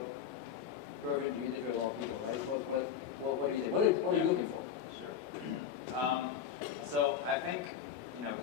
Irvin, you interview a lot of people, right? What do you think? What are you looking for? Sure. So I think,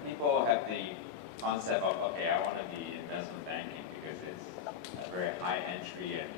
people have the concept of, okay, I want to be in investment banking because it's a very high entry and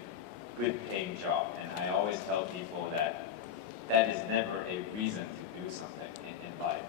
good paying job. And I always tell people that that is never a reason to do something in life.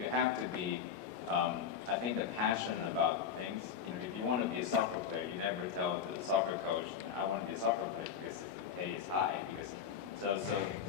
You have to be, I think, the passion about things. If you want to be a soccer player, you never tell the soccer coach, I want to be a soccer player because the pay is high.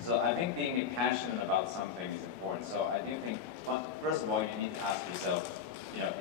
So I think being passionate about something is important. So I do think, first of all, you need to ask yourself,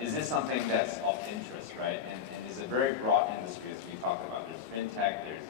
is this something that's of interest, right? And it's a very broad industry, as we talked about. There's fintech, there's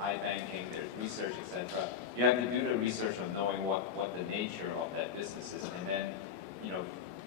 iBanking, there's research, etc. You have to do the research on knowing what the nature of that business is, and then,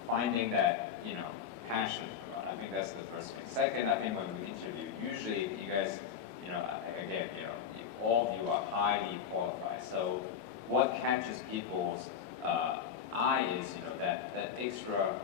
finding that, passion about it. I think that's the first thing. Second, I think when we interview, usually you guys, again, all of you are highly qualified. So what catches people's eye is, that extra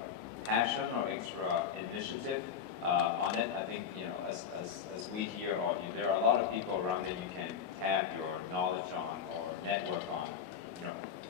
passion or extra initiative on it. I think, as we hear, there are a lot of people around that you can tap your knowledge on or network on.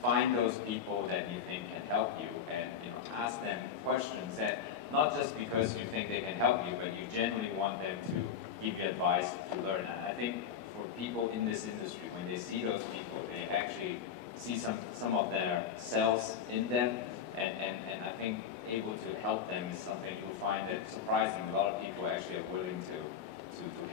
Find those people that you think can help you, and ask them questions that not just because you think they can help you, but you genuinely want them to give you advice to learn. And I think for people in this industry, when they see those people, they actually see some of their selves in them, and I think able to help them is something you'll find that surprising. A lot of people actually are willing to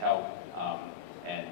help and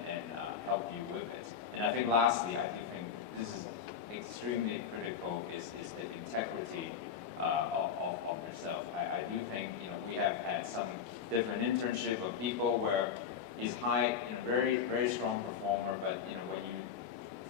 help you with it. And I think lastly, I do think this is extremely critical is the integrity of yourself. I do think we have had some different internship of people where he's high, very, very strong performer, but when you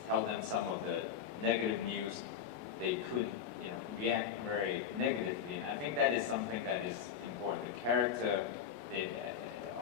tell them some of the negative news, they could react very negatively. And I think that is something that is important. The character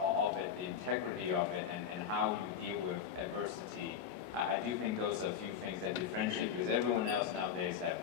of it, the integrity of it, and how you deal with adversity. I do think those are a few things that differentiate, because everyone else nowadays have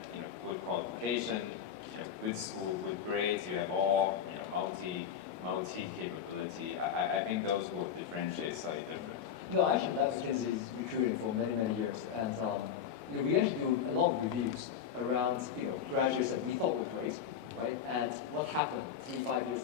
good qualification, good school, good grades. You have all multi capability. I think those will differentiate slightly different. No, actually, that's McKinsey's recruiting for many, many years, and we actually do a lot of reviews around graduates that we thought were great, right? And what happened 3-5 years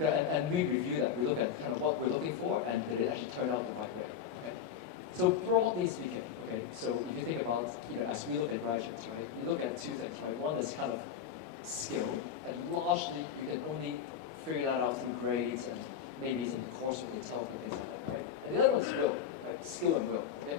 later. And we review that. We look at kind of what we're looking for, and did it actually turn out the right way? Okay. So broadly speaking, okay. So if you think about as we look at graduates, right? You look at 2 things, right? One is kind of skill, and largely you can only figure that out through grades and maybe some coursework itself and things like that, right? And the other one is will, right? Skill and will. Okay.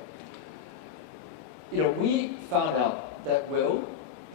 We found out that will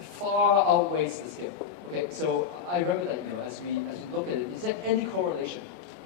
far outweighs the skill. Okay, so I remember that as we look at it, is there any correlation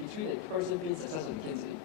between a person being successful in McKinsey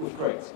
with grades?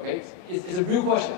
Okay, it's a real question.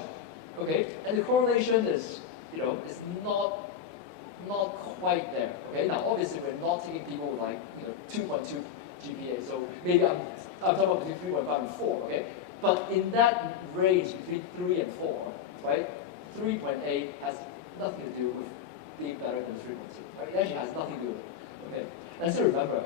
Okay, and the correlation is is not quite there. Okay, now obviously we're not taking people with 2.2 GPA, so maybe I'm talking about between 3.5 and 4. Okay, but in that range between 3 and 4, right? 3.8 has nothing to do with being better than 3.2. Right? It actually has nothing to do with it. Okay. And I still remember,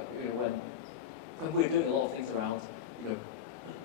when we were doing a lot of things around,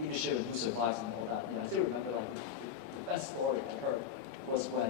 leadership and who survives and all that. I still remember the best story I heard was when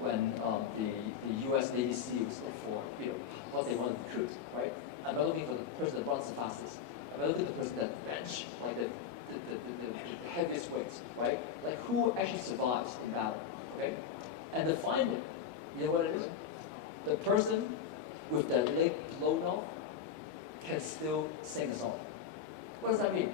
when the US Navy SEALs look for, what they want to recruit, right? I'm not looking for the person that runs the fastest. I'm not looking for the person that bench, like the heaviest weights, right? Like who actually survives in battle, okay? And the finding, you know what it is? The person with their leg blown off can still sing a song. What does that mean?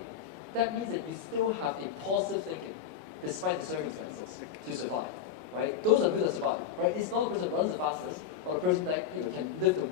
That means that you still have a positive thinking, despite the circumstances, to survive, right? Those are people that survive, right? It's not the person that runs the fastest, or the person that can lift the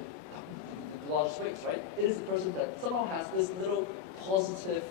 largest weights, right? It is the person that somehow has this little positive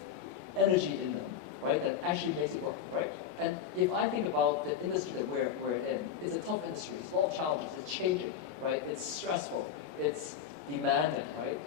energy in them, right? That actually makes it work, right? And if I think about the industry that we're in, it's a tough industry. It's a lot of challenges. It's changing, right? It's stressful. It's demanding, right?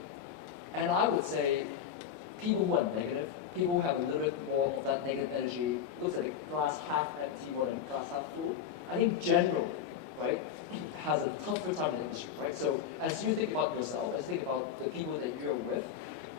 And I would say people who are negative, people who have a little bit more of that negative energy, looks at the glass half empty more than glass half full, I think generally, right, has a tougher time in the industry, right? So as you think about yourself, as you think about the people that you're with,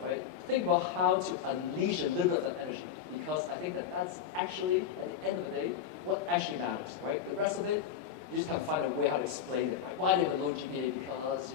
right, think about how to unleash a little bit of that energy, because I think that that's actually, at the end of the day, what actually matters, right? The rest of it, you just have to find a way how to explain it, right? Why do you have a low GPA? Because,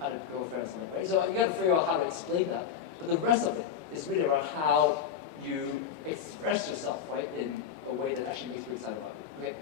I had a girlfriend or something, right? So you got to figure out how to explain that. But the rest of it is really around how you express yourself, right, in a way that actually makes you excited about it, okay?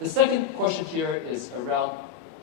The second question here is around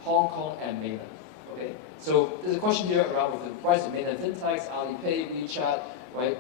Hong Kong and mainland, okay? So there's a question here around with the rise of mainland fintechs, Alipay, WeChat, right?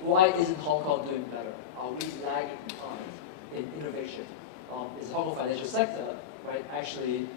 Why isn't Hong Kong doing better? Are we lagging behind in innovation? Is the Hong Kong financial sector, right, actually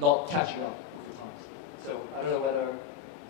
not catching up with the times? So I don't know whether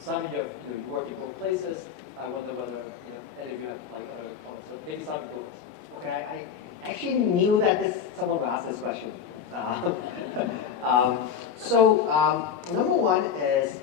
Simon, you work in both places. I wonder whether any of you have like other comments. So maybe Simon goes. Okay, I actually knew that someone would ask this question. Number one is,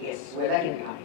yes, we're lagging behind.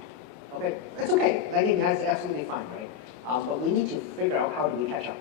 Okay, that's okay. Lagging behind is absolutely fine, right? But we need to figure out how do we catch up.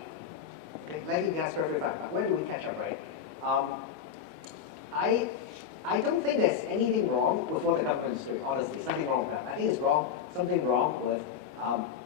Okay, lagging behind is perfectly fine, but where do we catch up, right? I don't think there's anything wrong with what the government is doing, honestly. There's nothing wrong with that. I think it's something wrong with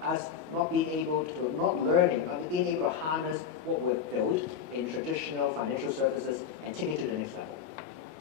us not being able to, not learning, but being able to harness what we've built in traditional financial services and take it to the next level.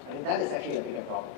I think that is actually a bigger problem.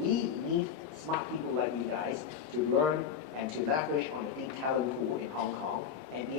We need smart people like you guys to learn and to leverage on the big talent pool in Hong Kong and be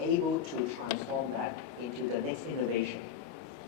able to transform that into the next innovation.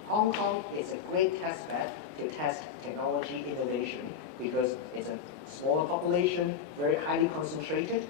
Hong Kong is a great test bed to test technology innovation because it's a smaller population, very highly concentrated,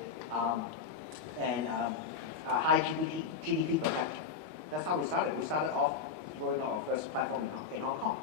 and a high GDP per capita. That's how we started. We started off rolling out our first platform in Hong Kong.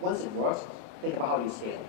Once it works, think about how you scale it.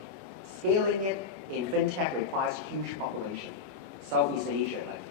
Scaling it in fintech requires huge population. Southeast Asia, like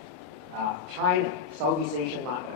China, Southeast Asian market,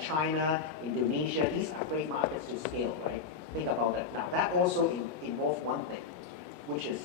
China, Indonesia, these are great markets to scale, right? Think about that. Now, that also involves one thing, which is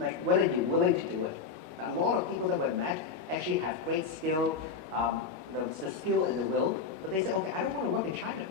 like whether you're willing to do it. A lot of people that we've met actually have great skill, the skill and the will, but they say, okay, I don't want to work in China.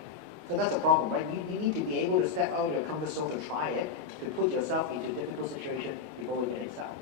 So that's a problem, right? You need to be able to step out of your comfort zone to try it, to put yourself into a difficult situation before we can excel.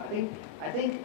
I think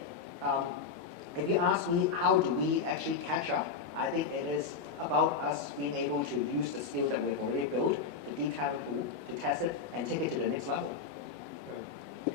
if you ask me how do we actually catch up, I think it is about us being able to use the skill that we've already built, the deep talent pool, to test it and take it to the next level.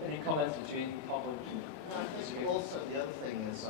Any comments between Hong Kong and No, I think also the other thing is,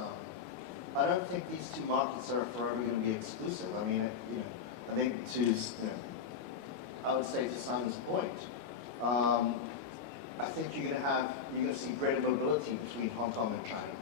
I don't think these two markets are forever going to be exclusive. I mean, I think I would say to Simon's point, I think you're going to see greater mobility between Hong Kong and China.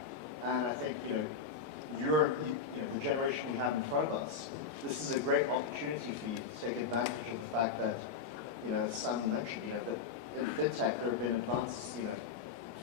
And I think, the generation we have in front of us, this is a great opportunity for you to take advantage of the fact that, as Simon mentioned, that in fintech there have been advances,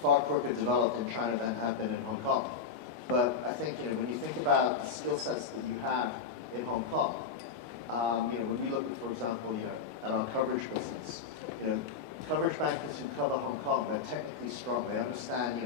far quicker developed in China than have been in Hong Kong. But I think, when you think about the skill sets that you have in Hong Kong, when we look at, for example, at our coverage business, coverage bankers who cover Hong Kong, they're technically strong. They understand,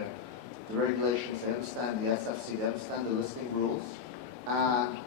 the regulations, they understand the SFC, they understand the listing rules. And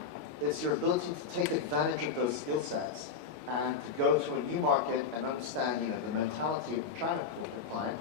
it's your ability to take advantage of those skill sets and to go to a new market and understand, the mentality of the China corporate client.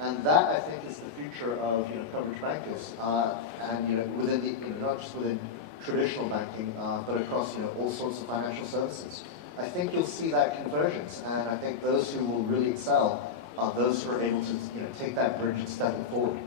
And that, I think, is the future of, coverage bankers. And, within the, not just within traditional banking, but across, all sorts of financial services. I think you'll see that convergence. And I think those who will really excel are those who are able to take that bridge and step it forward.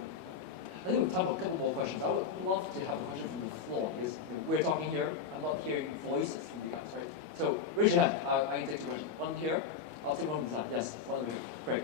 I think we have time for a couple more questions. I would love to have a question from the floor because we're talking here. I'm not hearing voices from you guys, right? So raise your hand. I can take two questions. One here. I'll take one from the side. Yes, one over here. Great.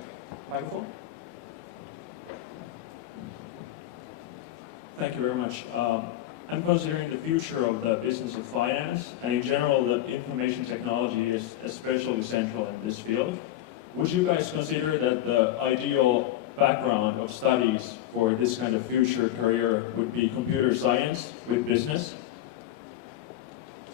Microphone. Thank you very much. I'm considering the future of the business of finance, and in general, the information technology is especially central in this field. Would you guys consider that the ideal background of studies for this kind of future career would be computer science with business?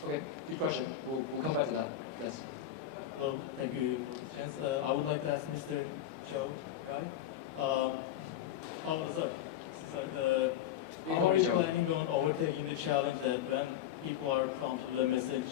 Okay, good question. We'll come back to that. Yes. Hello, thank you for the chance. I would like to ask Mr. Joe, right? How are you planning on overtaking the challenge that when people are prompted with a message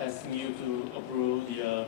asking you to approve the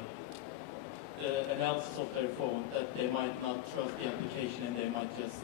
analysis of their phone, that they might not trust the application and they might just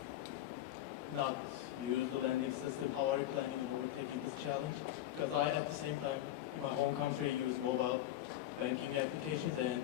not use the lending system? How are you planning on overtaking this challenge? Because I, at the same time, in my home country, use mobile banking applications, and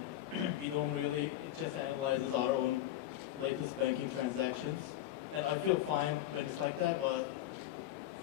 we don't really, it just analyzes our own latest banking transactions. And I feel fine when it's like that, but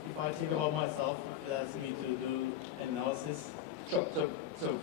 if I think about myself, if it asks me to do analysis. Sure. So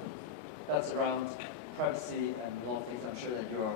that's around privacy and a lot of things I'm sure that you're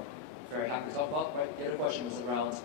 very happy to talk about, right? The other question was around,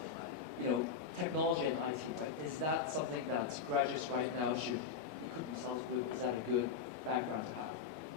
technology and IT, right? Is that something that graduates right now should equip themselves with? Is that a good background to have?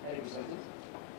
Any perspectives?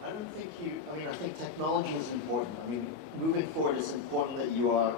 I don't think I think technology is important. I mean, moving forward, it's important that you are,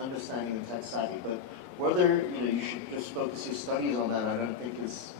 understanding and tech savvy, but whether, you should just focus your studies on that, I don't think it's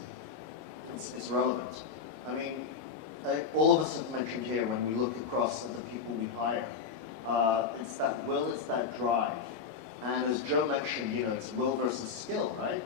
relevant. I mean, all of us have mentioned here when we look across at the people we hire, it's that will, it's that drive. And as Joe mentioned, it's will versus skill, right?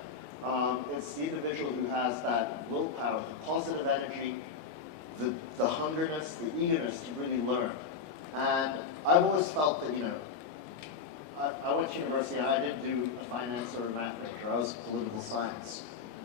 It's the individual who has that willpower, the positive energy, the hungerness, the eagerness to really learn. And I've always felt that, I went to university and I didn't do a finance or a math major, I was political science.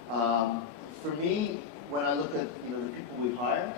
For me, when I look at the people we hire,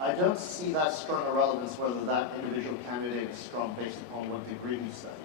I don't see that strong a relevance whether that individual candidate is strong based upon what degree he studied.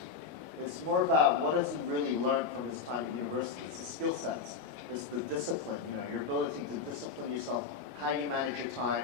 It's more about what has he really learned from his time at university. It's the skill sets. It's the discipline, your ability to discipline yourself, how you manage your time,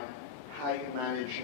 how you manage,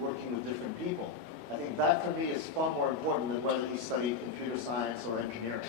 working with different people. I think that for me is far more important than whether he studied computer science or engineering.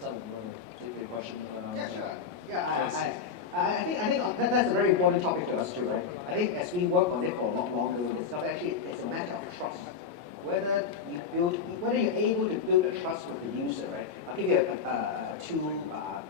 Tom, you want to take the question? Yeah, sure. Yeah, I think that's a very important topic to us too, right? I think as we work on it for a lot longer, it's not actually, it's a matter of trust. Whether you're able to build a trust with the user, right? I'll give you two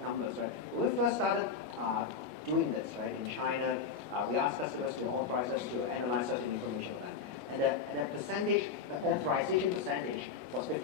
numbers, right? When we first started doing this, right, in China, we asked customers to authorize us to analyze certain information on that. And the percentage, the authorization percentage was 50%.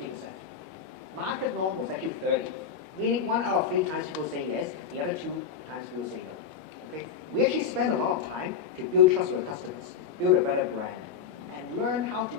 Market norm was actually 30. Meaning 1 out of 3 times people say yes, the other 2 times people say no. Okay? We actually spend a lot of time to build trust with customers, build a better brand, and learn how to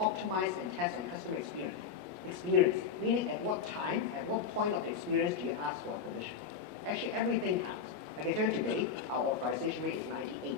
optimize and test on customer experience. Meaning at what time, at what point of the experience do you ask for permission? Actually everything counts. Like I told you today, our authorization rate is 98%.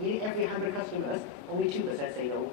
Meaning every 100 customers, only 2% say no,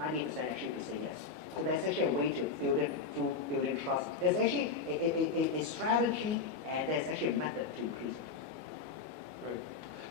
98% actually say yes. So there's actually a way to build it through building trust. There's actually a strategy, and there's actually a method to increase it. Right.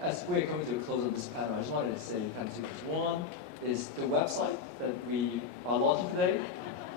As we're coming to a close of this panel, I just wanted to say kind of two things. One is the website that we are launching today.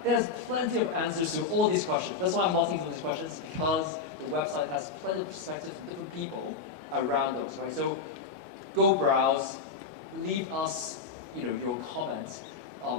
There's plenty of answers to all these questions. That's why I'm asking some of these questions, because the website has plenty of perspectives from different people around those, right? So go browse, leave us, your comments.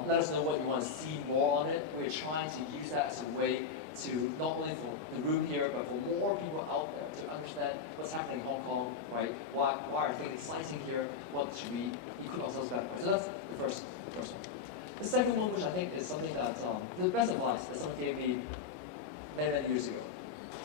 Let us know what you want to see more on it. We're trying to use that as a way to not only for the room here, but for more people out there to understand what's happening in Hong Kong, right? Why are things exciting here? What should we equip ourselves better? So that's the first one. The second one, which I think is something that the best advice that someone gave me many, many years ago,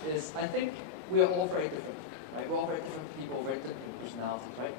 is I think we are all very different, right? We're all very different people, very different personalities, right?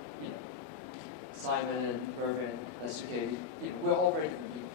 Simon, Irvin, SUK, we're all very different people.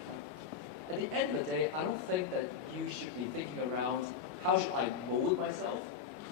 At the end of the day, I don't think that you should be thinking around how should I mold myself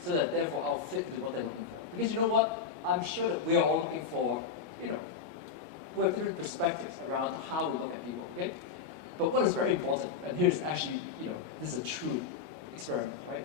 so that therefore I'll fit with what they're looking for. Because you know what? I'm sure that we are all looking for, we have different perspectives around how we look at people, okay? But what is very important, and here's actually, this is a true experiment, right?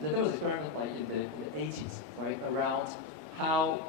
There was an experiment like in the 80s, right, around how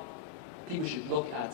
people should look at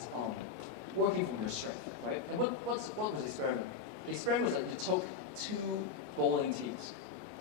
working from their strength, right? And what was the experiment? The experiment was that you took two bowling teams,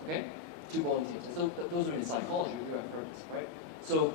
okay? Two bowling teams. And so those are in psychology, you have heard this, right? So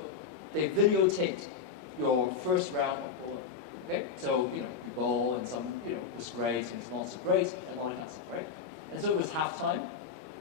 they videotaped your first round of bowling, okay? So, you bowl and some, was great and it's not so great and all that kind of stuff, right? And so it was halftime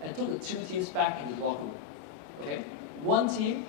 and took the two teams back into the locker room, okay? One team,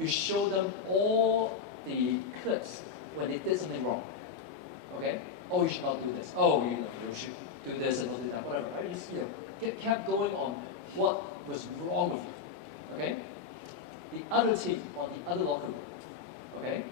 you show them all the clips when they did something wrong, okay? Oh, you should not do this. Oh, you should do this and not do that, whatever, right? Just, kept going on what was wrong with you, okay? The other team on the other locker room, okay?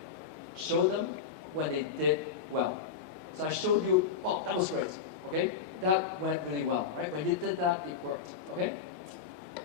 Show them when they did well. So I showed you, oh, that was great, okay? That went really well, right? When you did that, it worked, okay?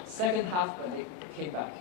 Second half, when they came back,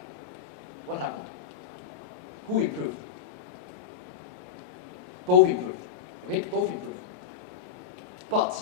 what happened? Who improved? Both improved, okay? Both improved. But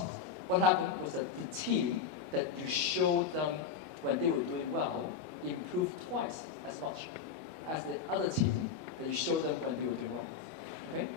what happened was that the team that you showed them when they were doing well improved twice as much as the other team that you showed them when they were doing wrong, okay?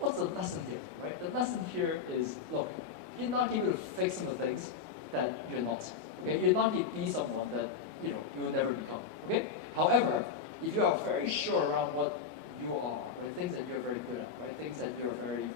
What's the lesson here, right? The lesson here is, look, you're not able to fix some of the things that you're not, okay? You're not going to be someone that, you will never become, okay? However, if you are very sure around what you are, right? Things that you're very good at, right? Things that you're very,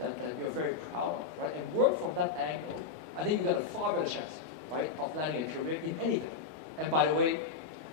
that you're very proud of, right? And work from that angle, I think you've got a far better chance, right, of landing a career in anything. And by the way,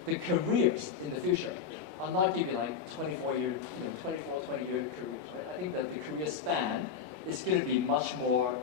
the careers in the future are not giving like 20-year careers, right? I think that the career span is going to be much more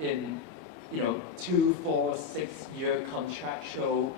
in, 2, 4, 6-year contractual,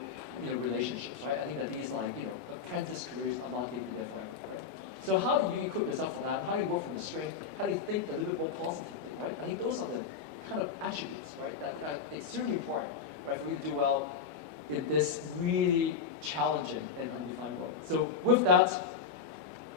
relationships, right? I think that these apprentice careers are not going to be there forever, right? So how do you equip yourself for that? How do you work from the strength? How do you think a little bit more positively, right? I think those are the kind of attributes, right, that it's extremely important, right, for you to do well in this really challenging and undefined world. So with that,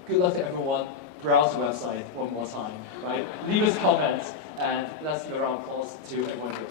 good luck to everyone. Browse the website one more time, right? Leave us comments, and let's give a round of applause to everyone here.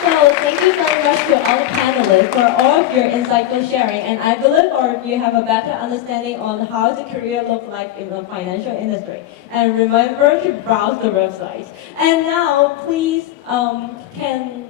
So thank you very much to all the panelists for all of your insightful sharing, and I believe all of you have a better understanding on how the career looks like in the financial industry. And remember to browse the website. And now, please, can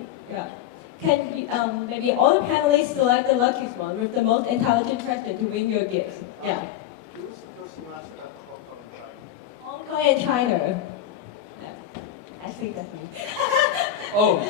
maybe all the panelists select the luckiest one with the most intelligent question to win your gifts? Yeah. Who's the person who asked about Hong Kong and China? Hong Kong and China. Yeah. I think that's me. Oh.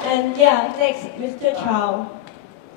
And yeah, next, Mr. Chow.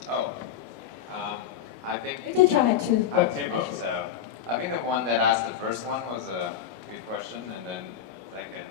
Oh, I think Mr. Chow had two I have votes. two votes. So I think the one that asked the first one was a good question, and then second,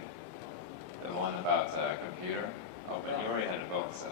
the one about computer. Oh, but you already had a vote, so.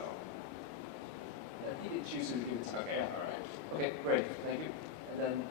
He did choose to give it to Okay, all right. Okay, great, thank you. And then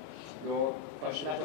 your question? Data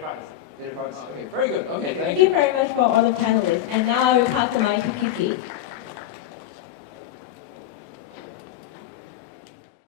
privacy. Data privacy. Okay, very good. Okay, Thank you very much for all the panelists. And now I will pass the mic to Kiki.